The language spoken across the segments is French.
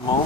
Bon,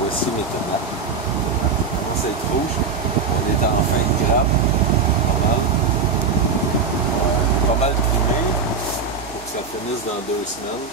voici mes tomates. Ça commence à être rouge. On est en fin de grappe. Pas mal. Pas mal primé pour que ça finisse dans 2 semaines.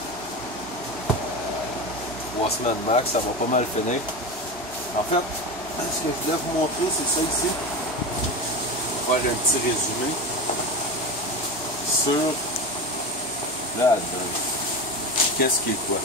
3 semaines max, ça va pas mal finir. En fait, ce que je voulais vous montrer, c'est ça ici. On va faire un petit résumé sur la donne. Qu'est-ce qui est quoi?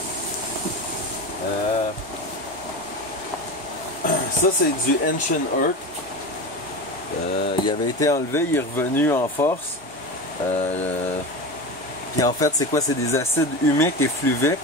Ça c'est du Ancient Earth. Il avait été enlevé, il est revenu en force. Puis en fait c'est quoi? C'est des acides humiques et fluviques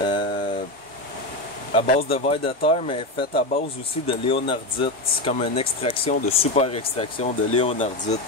à base de vers de terre, mais faite à base aussi de léonardite. C'est comme une extraction, de super extraction de léonardite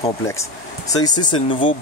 complexe. Ça ici c'est le nouveau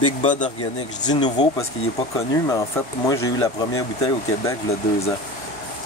Big Bud organique. Je dis nouveau parce qu'il n'est pas connu, mais en fait moi j'ai eu la première bouteille au Québec il y a 2 ans.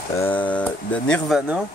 Le Nirvana,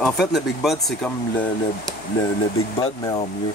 en fait le Big Bud c'est comme le Big Bud mais en mieux.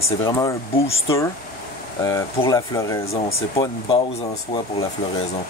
C'est vraiment un booster pour la floraison. C'est pas une base en soi pour la floraison.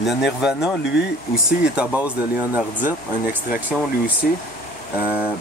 Le Nirvana lui aussi est à base de léonardite, une extraction lui aussi.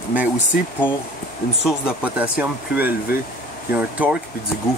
Mais aussi pour une source de potassium plus élevée, qui a un torque puis du goût.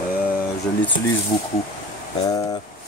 Je l'utilise beaucoup.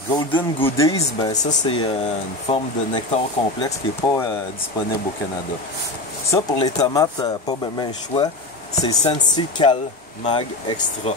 Golden Goodies, ben ça c'est une forme de nectar complexe qui n'est pas disponible au Canada. Ça pour les tomates, pas ben choix, c'est Sensi Cal Mag Extra.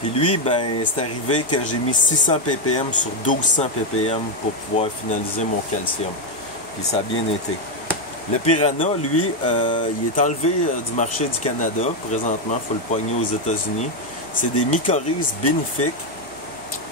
Puis lui, ben c'est arrivé que j'ai mis 600 ppm sur 1200 ppm pour pouvoir finaliser mon calcium. Puis ça a bien été. Le Piranha, lui, il est enlevé du marché du Canada. Présentement, il faut le pogner aux États-Unis. C'est des mycorhizes bénéfiques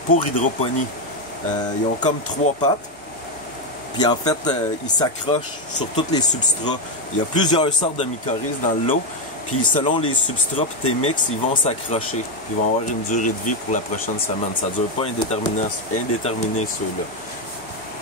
pour hydroponie. Ils ont comme 3 pattes. Puis en fait, ils s'accrochent sur tous les substrats. Il y a plusieurs sortes de mycorhizes dans l'eau. Puis selon les substrats et tes mix, ils vont s'accrocher. Ils vont avoir une durée de vie pour la prochaine semaine. Ça ne dure pas indéterminé ceux-là.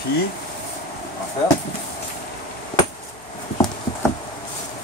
Puis, en fait...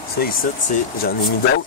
Ça ici, j'en ai mis d'autres.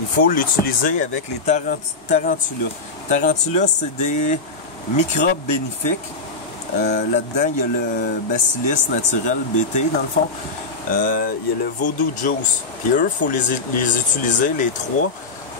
Il faut l'utiliser avec les tarentulas. Tarentulas, c'est des microbes bénéfiques. Là-dedans, il y a le bacillus naturel BT, dans le fond. Il y a le Voodoo Juice. Puis eux, il faut les utiliser, les 3,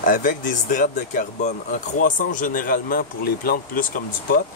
avec des hydrates de carbone. En croissance, généralement, pour les plantes plus comme du pot.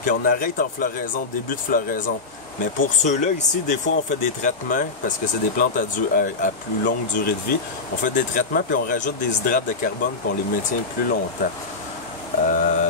Puis on arrête en floraison, début de floraison. Mais pour ceux-là, ici, des fois, on fait des traitements, parce que c'est des plantes à plus longue durée de vie. On fait des traitements, puis on rajoute des hydrates de carbone, puis on les maintient plus longtemps.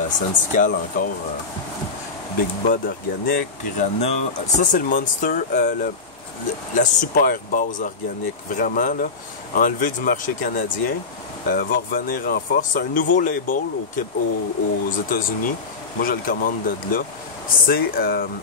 Syndical encore, Big Bud organique, Piranha. Ça, c'est le Monster, la super base organique, vraiment, là, enlevé du marché canadien. Va revenir en force. C'est un nouveau label aux États-Unis. Moi, je le commande de là. C'est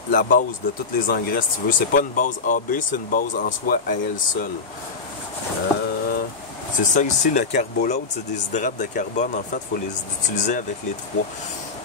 la base de tous les engrais, si tu veux. C'est pas une base AB, c'est une base en soi à elle seule. C'est ça ici, le carbolote, c'est des hydrates de carbone. En fait, il faut les utiliser avec les 3.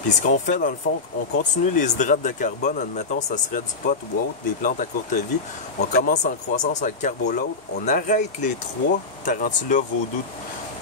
Puis ce qu'on fait, dans le fond, on continue les hydrates de carbone. Admettons, ça serait du pot ou autre, des plantes à courte vie. On commence en croissance avec carbolote. On arrête les 3, Tarantula, Voodoo,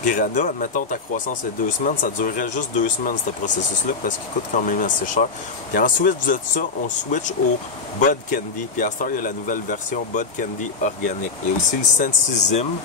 Piranha. Admettons, ta croissance est 2 semaines. Ça durerait juste 2 semaines, ce processus-là, parce qu'il coûte quand même assez cher. Puis ensuite de ça, on switch au Bud Candy. Puis à ce temps, il y a la nouvelle version Bud Candy organique. Il y a aussi le Sensizyme,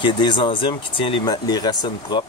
qui est des enzymes qui tient les racines propres,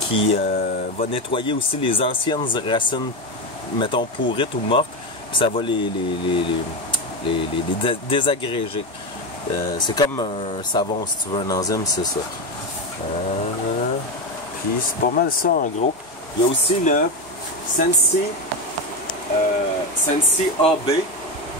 qui va nettoyer aussi les anciennes racines, mettons, pourrites ou mortes, puis ça va les désagréger. C'est comme un savon, si tu veux, un enzyme, c'est ça. Puis c'est pas mal ça, en gros. Il y a aussi le Sensi AB,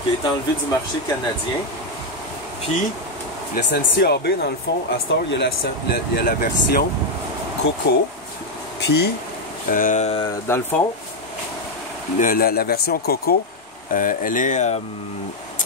qui est enlevé du marché canadien. Puis le Sensi AB, dans le fond, à cette heure, il y a la version Coco. Puis, dans le fond, la version Coco, elle est...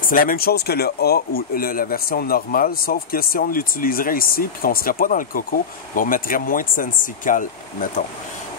c'est la même chose que le A ou la version normale, sauf que si on l'utiliserait ici, puis qu'on ne serait pas dans le Coco, on mettrait moins de Sensi Cal, mettons.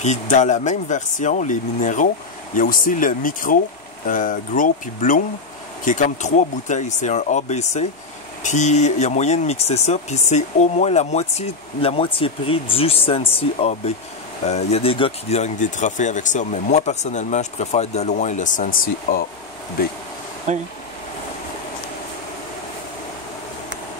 Puis, dans la même version, les minéraux, il y a aussi le Micro, Grow puis Bloom, qui est comme 3 bouteilles. C'est un ABC. Puis il y a moyen de mixer ça, puis c'est au moins la moitié prix du Sensi AB. Il y a des gars qui gagnent des trophées avec ça, mais moi personnellement, je préfère de loin le Sensi A B. OK.